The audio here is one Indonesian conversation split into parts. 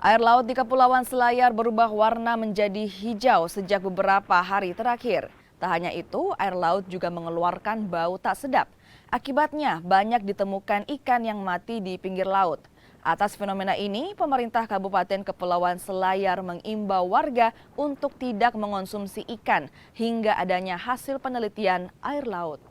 Air laut di Kepulauan Selayar berubah warna menjadi hijau sejak beberapa hari terakhir. Tak hanya itu, air laut juga mengeluarkan bau tak sedap. Akibatnya, banyak ditemukan ikan yang mati di pinggir laut. Atas fenomena ini, pemerintah Kabupaten Kepulauan Selayar mengimbau warga untuk tidak mengonsumsi ikan hingga adanya hasil penelitian air laut.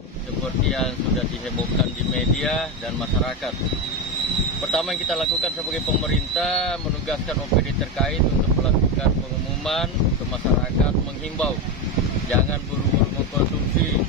Seperti yang sudah dihebohkan di media dan masyarakat. Pertama yang kita lakukan sebagai pemerintah menugaskan OPD terkait untuk melakukan pengumuman ke masyarakat, menghimbau jangan buru-buru mengkonsumsi.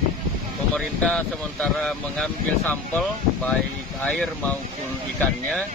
Pemerintah sementara mengambil sampel baik air maupun ikannya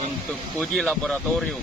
untuk uji laboratorium.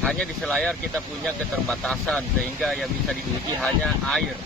Hanya di Selayar kita punya keterbatasan sehingga yang bisa diuji hanya air.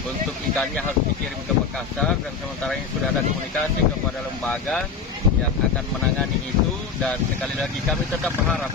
Untuk ikannya harus dikirim ke Makassar dan sementara ini sudah ada komunikasi kepada lembaga yang akan menangani itu, dan sekali lagi kami tetap berharap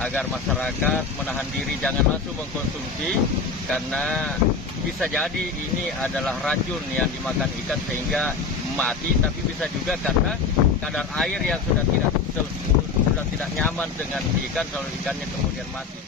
agar masyarakat menahan diri jangan langsung mengkonsumsi karena bisa jadi ini adalah racun yang dimakan ikan sehingga mati, tapi bisa juga karena kadar air yang sudah tidak nyaman dengan ikan kalau ikannya kemudian mati.